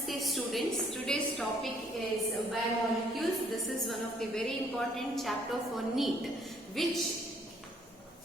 Namaste students. Today's topic is biomolecules. This is one of the very important chapter for NEET, which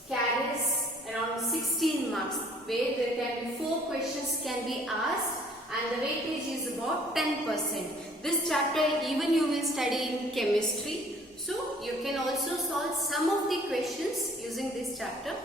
carries around 16 marks, where there can be 4 questions can be asked and the weightage is about 10%. This chapter even you will study in chemistry. So you can also solve some of the questions using this chapter.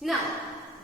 Now,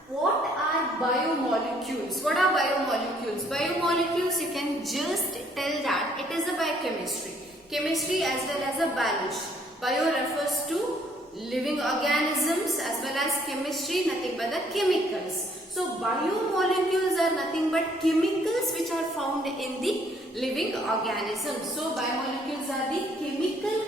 what are biomolecules? What are biomolecules? Biomolecules, you can just tell that it is a biochemistry. Chemistry as well as a biology. Bio refers to living organisms as well as chemistry, nothing but the chemicals. So biomolecules are nothing but chemicals which are found in the living organisms. So biomolecules are the chemical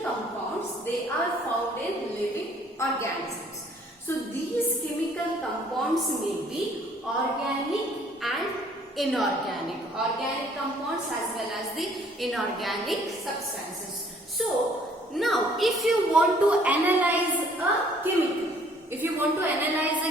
compounds. They are found in living organisms. So these chemical compounds may be organic and inorganic. Organic compounds as well as the inorganic substances. So now if you want to analyze a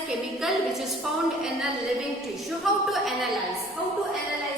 chemical, which is found in a living tissue, how to analyze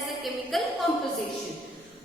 the chemical composition.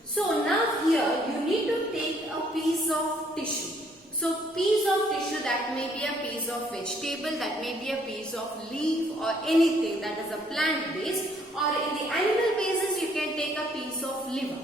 So now here you need to take a piece of tissue. So piece of tissue, that may be a piece of vegetable, that may be a piece of leaf or anything that is a plant based, or in the animal basis you can take a piece of liver,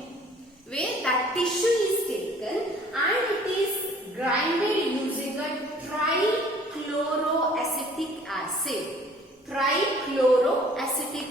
where that tissue is taken and it is grinded using a trichloroacetic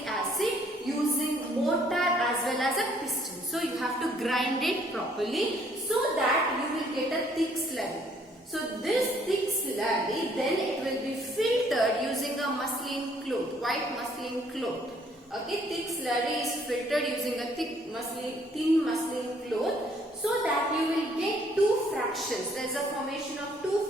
acid using mortar as well as a piston. So you have to grind it properly so that you will get a thick slurry. So this thick slurry, then it will be filtered using a muslin cloth, white muslin cloth. Okay, thick slurry is filtered using a thin muslin cloth, so that you will get 2 fractions. There is a formation of 2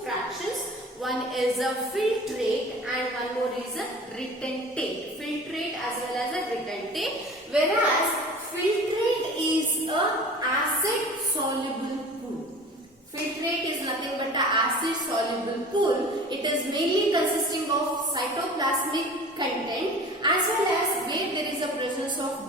fractions. One is a filtrate and one more is a retentate. Filtrate as well as a retentate. Whereas filtrate is a acid soluble pool. Filtrate is nothing but the acid soluble pool. It is mainly consisting of cytoplasmic content as well as where there is a presence of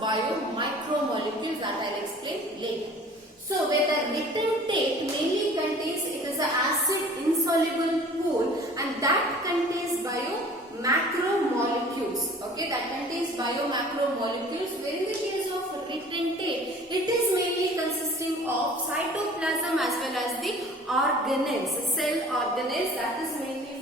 biomicromolecules that I will explain later. So where the retentate mainly contains, it is an acid insoluble pool and that contains biomacromolecules. Okay, that contains biomacromolecules, where in the case of retentate, it is mainly consisting of cytoplasm as well as the organelles, cell organelles, that is mainly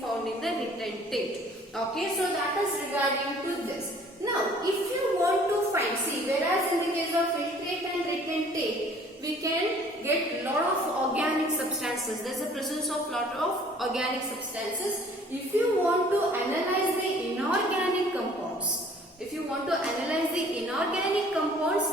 found in the retentate. Okay, so that is regarding to this. Now, if you want to find, see, whereas in the case of filtrate and retentate, we can get lot of organic substances. There is a presence of lot of organic substances. If you want to analyze the inorganic compounds,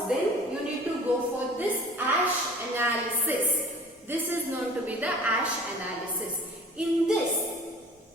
then you need to go for this ASH analysis. This is known to be the ASH analysis. In this,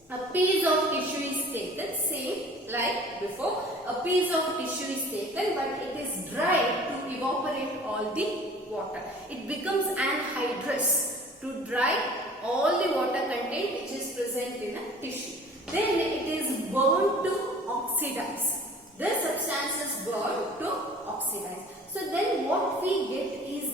a piece of tissue is taken, same like before. A piece of tissue is taken, but it is dried to evaporate all the water. It becomes anhydrous to dry all the water content which is present in a tissue. Then it is burned to oxidize. The substance is burned to oxidize. So then what we get is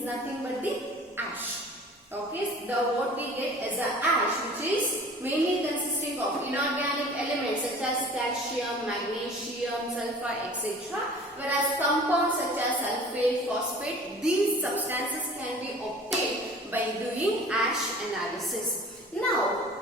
nothing but the ash. Okay, what we get is a ash, which is mainly consisting of inorganic elements such as calcium, magnesium, sulfur, etc. Whereas compounds such as sulfate, phosphate, these substances can be obtained by doing ash analysis. Now,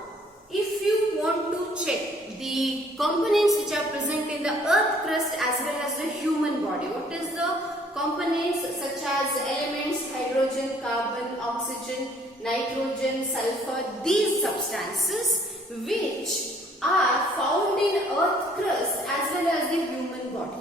if you want to check the components which are present in the earth crust as well as the human body, what is the components such as elements hydrogen, carbon, oxygen, nitrogen, sulfur, these substances which are found in earth crust as well as the human body.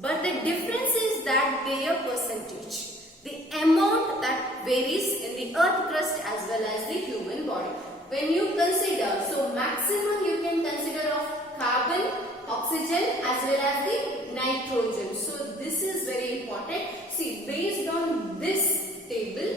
But the difference is that their percentage, the amount that varies in the earth crust as well as the human body. When you consider, so maximum you can consider of carbon, oxygen as well as the nitrogen. So this is very important. See, based on this table,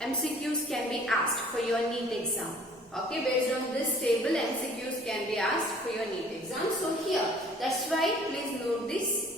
MCQs can be asked for your NEET exam. Okay, based on this table, MCQs can be asked for your NEET exam. So here, that's why please note this.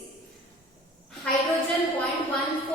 Hydrogen 0.14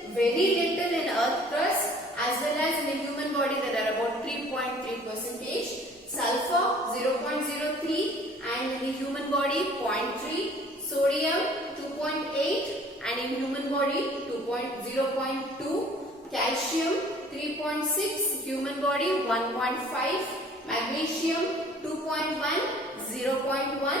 very little in earth crust as well as in the human body. There are about 3.3%. Sulfur 0.03 and in the human body 0.3. Sodium 2.8 and in human body 0.2. Calcium 3.6, human body 1.5. Magnesium 2.1, 0.1.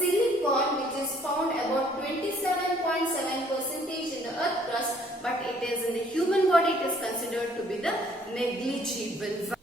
Silicon, which is found about 27.7% in the earth crust, but it is in the human body, it is considered to be the negligible.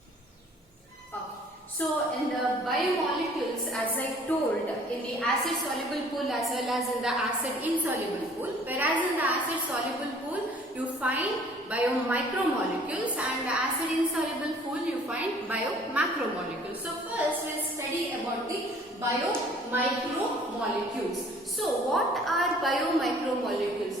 So in the biomolecules, as I told, in the acid soluble pool as well as in the acid insoluble pool, whereas in the acid soluble pool you find biomicromolecules and the acid insoluble pool you find biomacromolecules. So first we will study about the biomicromolecules. So what are biomicromolecules?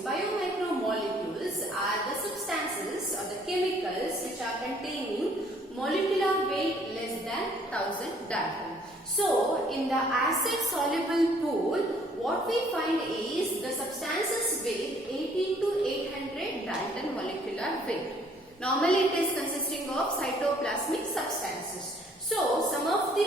Biomicromolecules are the substances or the chemicals which are containing molecular weight less than 1000 Dalton. So in the acid soluble pool, what we find is the substances weight 18 to 800 Dalton molecular weight. Normally it is consisting of cytoplasmic substances. So some of the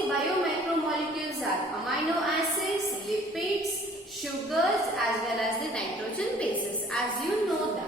biomicromolecules are amino acids, lipids, sugars as well as the nitrogen bases. As you know that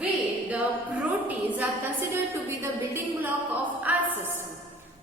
the proteins are considered to be the building block of our system.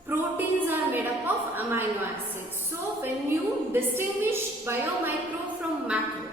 Proteins are made up of amino acids. So when you distinguish biomicro from macro,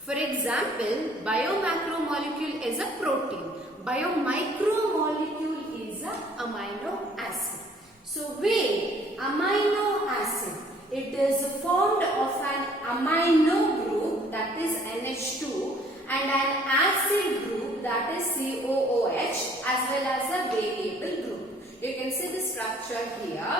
for example, biomacromolecule is a protein, biomicromolecule is a amino acid. So amino acid, it is formed of an amino group, that is NH2, and an acid group, that is COOH, as well as a variable group. You can see the structure here.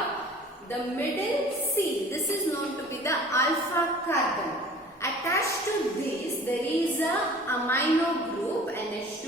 The middle C, this is known to be the alpha carbon. Attached to this, there is a amino group NH2,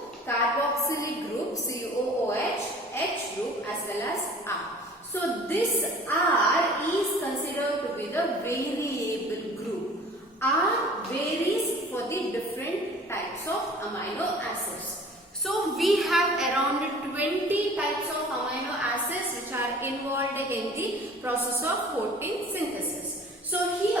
carboxylic group COOH, H group as well as R. So this R is considered to be the variable group. R varies for the different types of amino acids. So we have around 20 types of amino acids which are involved in the process of protein synthesis. So here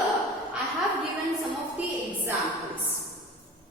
I have given some of the examples.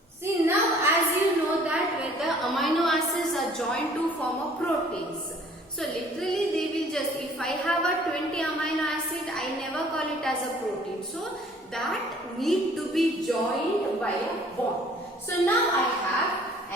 See, now as you know that when the amino acids are joined to form a proteins, so literally they will just, if I have a 20 amino acid, I never call it as a protein. So that need to be joined by a bond. So now I have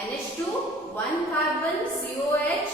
NH2, one carbon COH,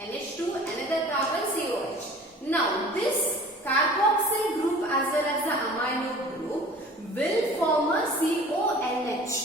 NH2, another carbon COH. Now this carboxyl group as well as the amino group will form a CONH,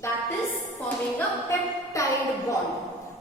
that is forming a peptide bond.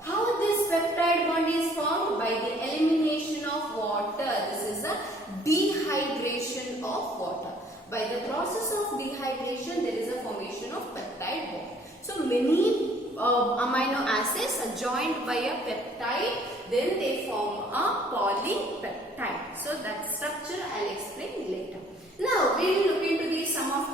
How this peptide bond is formed? By the elimination of water. This is a dehydration of water. By the process of dehydration, there is a formation of peptide bond. So many amino acids are joined by a peptide, then they form a polypeptide. So that structure I will explain later. Now we will look into some of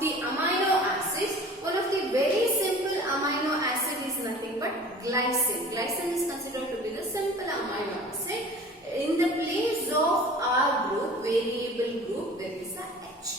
the amino acids. One of the very simple amino acid is nothing but glycine. Glycine is considered to be the simple amino acid. In the place of R group, variable group, there is a H,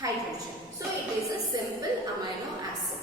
hydrogen. So it is a simple amino acid.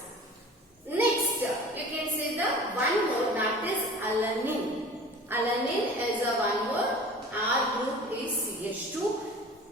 Next, you can say the one more, that is alanine. Alanine is a one more. R group is CH2.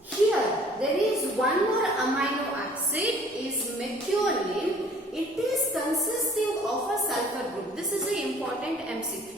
Here there is one more amino acid is methionine. It is consisting of a sulfur group. This is an important MCQ.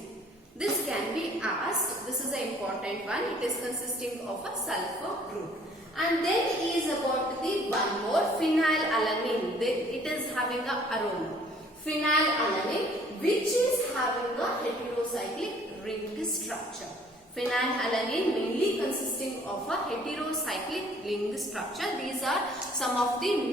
This can be asked. This is an important one. It is consisting of a sulfur group. And then is about the one more phenylalanine. It is having a aroma. Phenylalanine, which is having a heterocyclic ring structure. Phenylalanine mainly consisting of a heterocyclic ring structure. These are some of the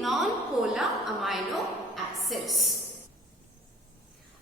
non-polar amino acids.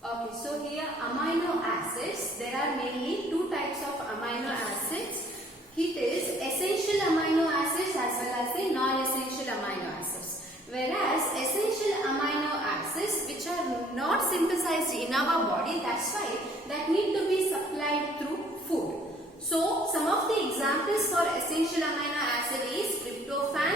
Okay, so here amino acids, there are mainly two types of amino acids. It is essential amino acids as well as the non-essential amino acids. Whereas essential amino acids acids which are not synthesized in our body. That's why that need to be supplied through food. So some of the examples for essential amino acid is tryptophan,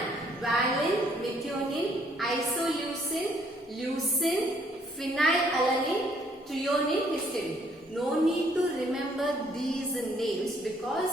valine, methionine, isoleucine, leucine, phenylalanine, threonine, histidine. No need to remember these names because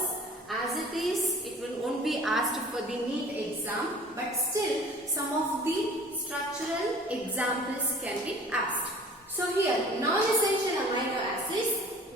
as it is, it won't be asked for the NEET exam, but still some of the structural examples can be asked. So here, non-essential amino acids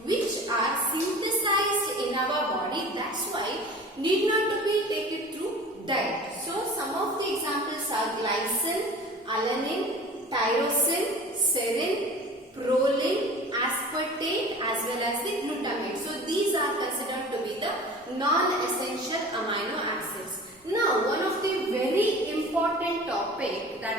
which are synthesized in our body, that's why need not to be taken through diet. So some of the examples are glycine, alanine, tyrosine, serine, proline, aspartate as well as the glutamate. So these are considered to be the non-essential amino acids. Now one of the very important topic that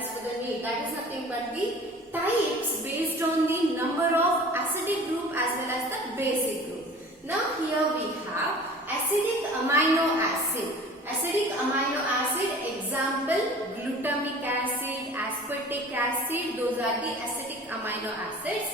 is for the NEET, that is nothing but the types based on the number of acidic group as well as the basic group. Now here we have acidic amino acid. Acidic amino acid, example glutamic acid, aspartic acid, those are the acidic amino acids.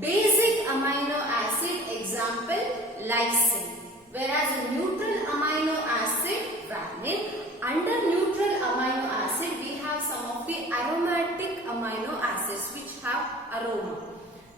Basic amino acid, example lysine. Whereas neutral amino acid, valine. Under neutral amino acid, we have some of the aromatic amino acids which have aroma.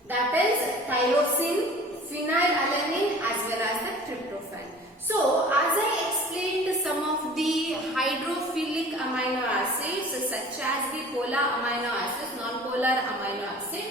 That is tyrosine, phenylalanine as well as the tryptophan. So, as I explained some of the hydrophilic amino acids such as the polar amino acids, non-polar amino acid,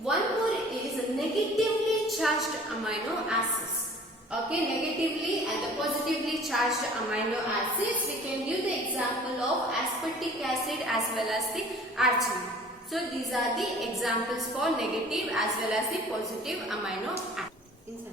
one more is negatively charged amino acids. Okay, negatively and the positively charged amino acids, we can give the example of aspartic acid as well as the arginine. So these are the examples for negative as well as the positive amino acids.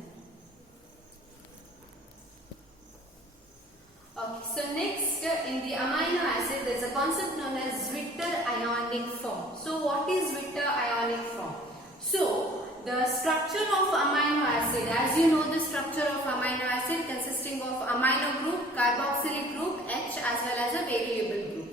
Okay, so next in the amino acid there is a concept known as Zwitter ionic form. So what is Zwitter ionic form? So the structure of amino acid, as you know the structure of amino acid consisting of amino group, carboxylic group, H as well as a variable group.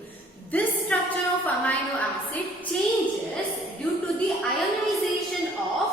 This structure of amino acid changes due to the ionization of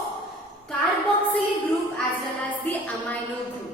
carboxylic group as well as the amino group.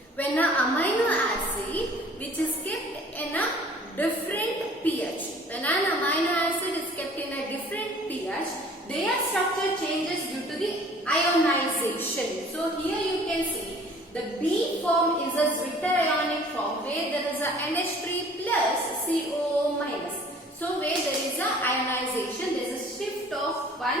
When an amino acid which is kept in a different pH, when an amino acid is kept in a different pH, their structure changes due to the ionization. So here you can see the B form is a Zwitter ionic form where there is a NH3 plus COO minus. So where there is a ionization, there is a shift of one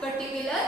particular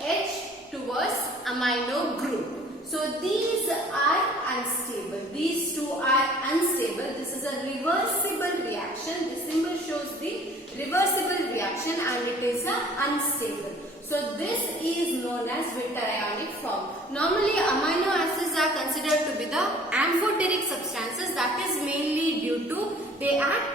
H towards amino group. So these are unstable. These two are unstable. This is a reversible reaction. The symbol shows the reversible reaction and it is unstable. So this is known as Zwitter ionic form. Normally amino acids are considered to be the amphoteric substances. That is mainly due to they act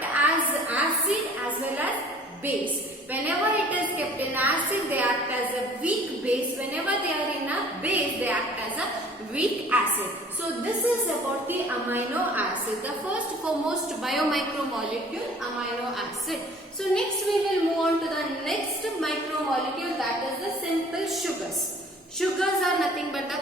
as acid as well as base. Whenever it is kept in acid, they act as a weak base. Whenever they are in a base, they act as a weak acid. So this is about the amino acid, the first foremost biomicromolecule amino acid. So next we will move on to the next micromolecule, that is the simple sugars. Sugars are nothing but the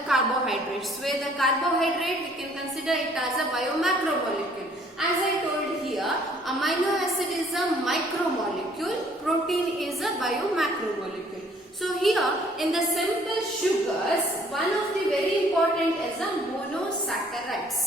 carbohydrates. Where the carbohydrate we can consider it as a biomacromolecule. As I told here, amino acid is a micromolecule, protein is a biomacromolecule. So here in the simple sugars, one of the very important is the monosaccharides.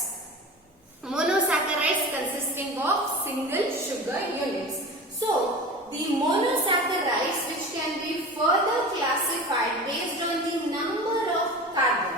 Monosaccharides consisting of single sugar units. So the monosaccharides which can be further classified based on the number of carbon.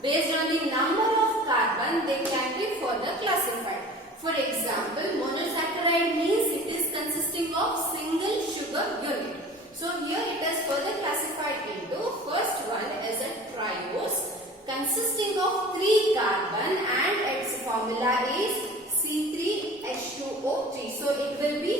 Based on the number of carbon, they can be further classified. For example, monosaccharide means it is consisting of single sugar unit. So here it is further classified into first one is a triose consisting of 3 carbon and its formula is C3H2O3. So it will be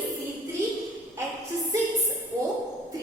C3H6O3.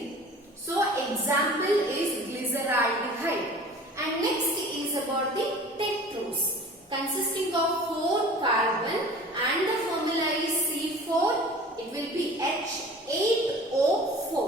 So example is glyceraldehyde. And next is about the tetrose consisting of 4 carbon and the formula is C4. It will be H8O4.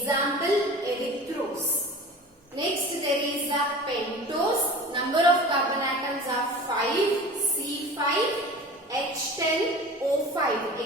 Example, erythrose. Next there is the pentose. Number of carbon atoms are 5, C5H10O5.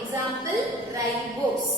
Example, ribose.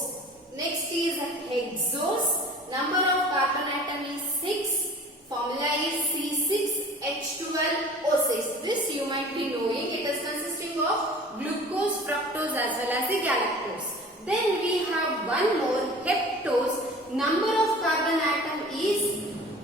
Next is hexose. Number of carbon atom is 6. Formula is C6H12O6. This you might be knowing. It is consisting of glucose, fructose as well as the galactose. Then we have one more, heptose. Number of carbon atom is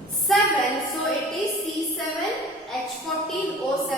7. So it is C7H14O7.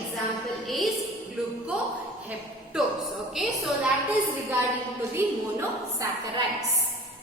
Example is glucoheptose. Okay. So that is regarding to the monosaccharides.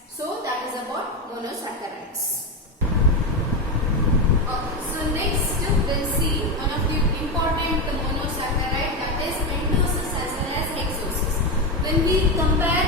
So that is about monosaccharides. Okay, so next we'll see one of the important monosaccharide, that is pentoses as well as hexoses. When we compare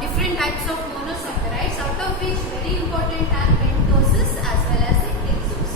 different types of monosaccharides, out of which very important are pentoses as well as hexoses.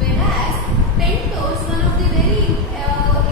Whereas pentose, one of the very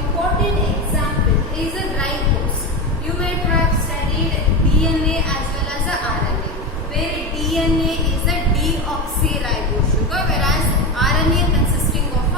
important example is a ribose. You might have studied DNA as well as RNA, where DNA is a deoxyribose sugar, whereas RNA consisting of a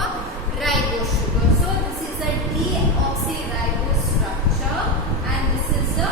ribose sugar. So this is a deoxyribose structure and this is a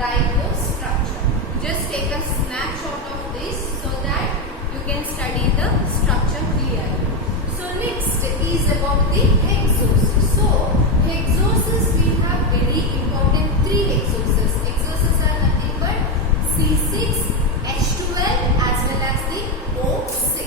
ribose structure. Just take a snapshot of this so that you can study the structure clearly. So next is about the hexoses. So hexoses, we have very important 3 hexoses. Hexoses are nothing but C6H12 as well as the O6.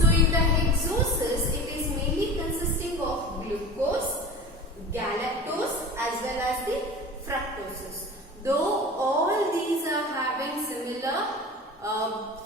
So in the hexoses, it is mainly consisting of glucose, galactose as well as the fructoses. Though all these are having similar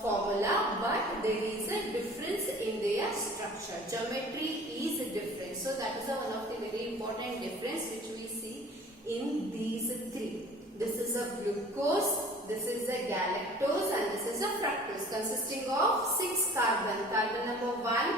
formula, but there is a difference in their structure. Geometry is different. So that is one of the very important difference which we see in these 3. This is a glucose, this is a galactose and this is a fructose, consisting of 6 carbon. Carbon number 1,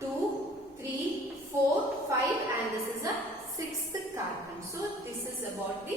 2, 3, 4, 5 and this is a 6th carbon. So this is about the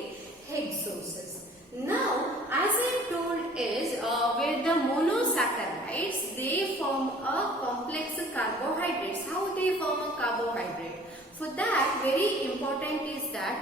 hexoses. Now as I told is where the monosaccharides, they form a complex carbohydrates. How they form a carbohydrate? For that, very important is that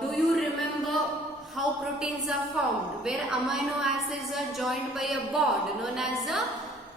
do you remember how proteins are formed, where amino acids are joined by a bond known as a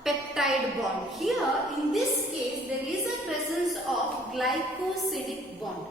peptide bond. Here in this case there is a presence of glycosidic bond.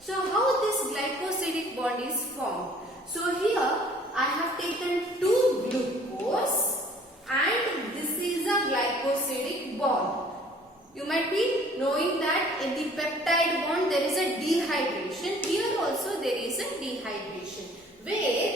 So how this glycosidic bond is formed? So here I have taken 2 glucose and this is a glycosidic bond. You might be knowing that in the peptide bond there is a dehydration. Here also there is a dehydration, where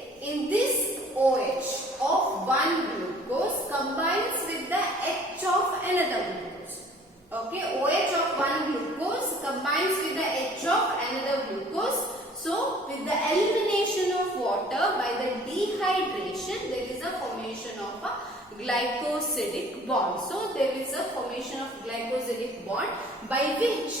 in this OH of one glucose combines with the H of another glucose. Okay, OH of one glucose combines with the H of another glucose. So with the elimination of water by the dehydration, there is a formation of a glycosidic bond. So there is a formation of glycosidic bond by which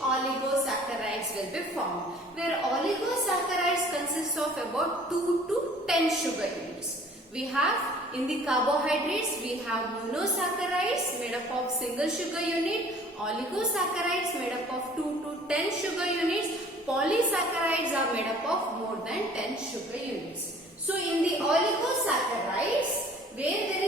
oligosaccharides will be formed, where oligosaccharides consist of about 2 to 10 sugar units. We have in the carbohydrates, we have monosaccharides made up of single sugar unit, oligosaccharides made up of 2 to 10 sugar units, polysaccharides are made up of more than 10 sugar units. So in the oligosaccharides, where there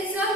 is a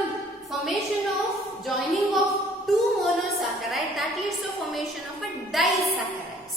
formation of joining of 2 monosaccharides, that leads to formation of a disaccharides.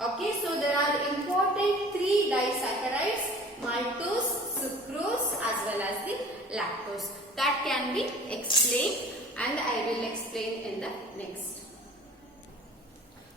Okay, so there are important 3 disaccharides: maltose, sucrose as well as the lactose. That can be explained and I will explain in the next.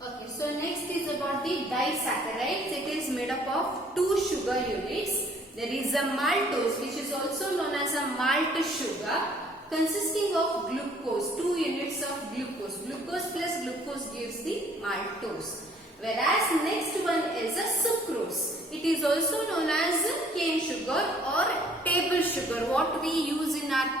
Okay, so next is about the disaccharides. It is made up of 2 sugar units. There is a maltose, which is also known as a malt sugar, consisting of glucose, 2 units of glucose. Glucose plus glucose gives the maltose. Whereas next one is a sucrose. It is also known as cane sugar or table sugar. What we use in our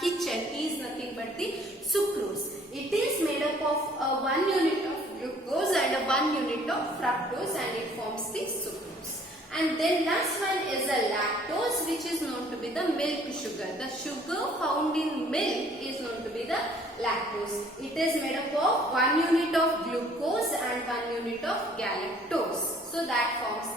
kitchen is nothing but the sucrose. It is made up of 1 unit of glucose and 1 unit of fructose and it forms the sucrose. And then last one is the lactose, which is known to be the milk sugar. The sugar found in milk is known to be the lactose. It is made up of 1 unit of glucose and 1 unit of galactose. So that forms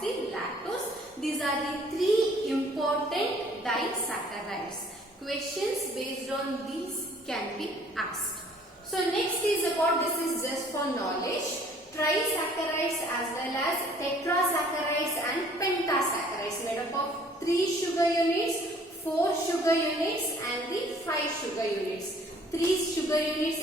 the lactose. These are the 3 important disaccharides. Questions based on these can be asked. So next is about, this is just for knowledge, trisaccharides as well as tetrasaccharides and pentasaccharides, made up of 3 sugar units, 4 sugar units and the 5 sugar units. 3 sugar units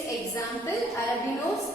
example arabinose,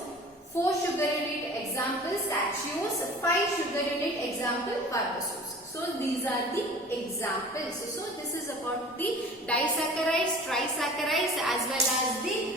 4 sugar unit example stachys, 5 sugar unit example verbose. So these are the examples. So this is about the disaccharides, trisaccharides as well as the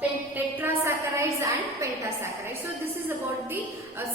tetrasaccharides and pentasaccharides. So this is about the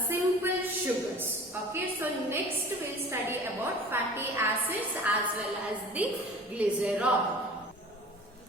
simple sugars. Okay, so next we'll study about fatty acids as well as the glycerol.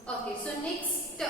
Okay, so next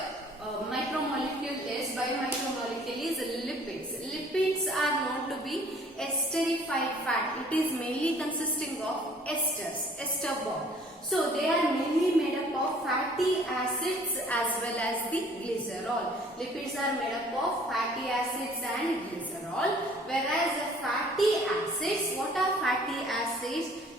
micromolecule is, biomicromolecule is lipids. Lipids are known to be esterified fat. It is mainly consisting of esters, ester bond. So they are mainly made up of fatty acids as well as the glycerol. Lipids are made up of fatty acids and glycerol, whereas the fatty acids, what are fatty acids?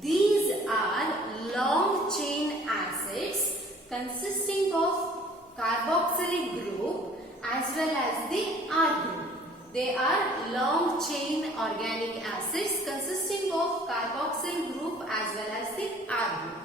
These are long chain acids consisting of carboxylic group as well as the R group. They are long chain organic acids consisting of carboxyl group as well as the R group.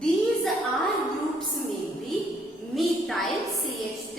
These R groups may be methyl CH3,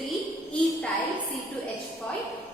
ethyl C2H5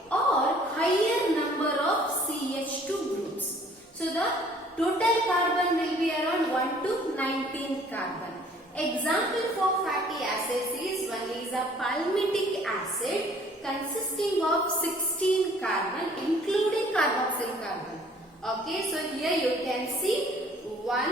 or higher number of CH2 groups. So the total carbon will be around 1 to 19 carbon. Example for fatty acids is, one is a palmitic acid consisting of 16 carbon including carboxyl carbon. Okay, so here you can see 1,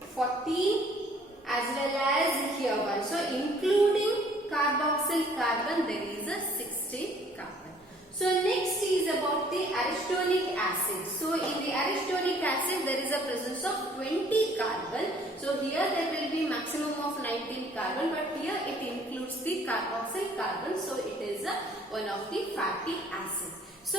14 as well as here 1. So including carboxyl carbon there is a 16 carbon. So next is about the arachidonic acid. So in the arachidonic acid there is a presence of 20 carbon. So here there will be maximum of 19 carbon, but here it includes the carboxyl carbon. So it is one of the fatty acids. So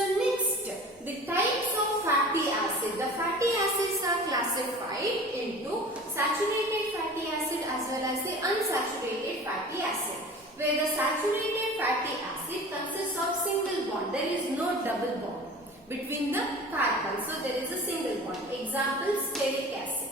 next, the types of fatty acids. The fatty acids are classified into saturated fatty acid as well as the unsaturated fatty acid. Where the saturated fatty acid consists of single bond. There is no double bond between the carbon. So there is a single bond. Example, stearic acid.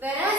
Whereas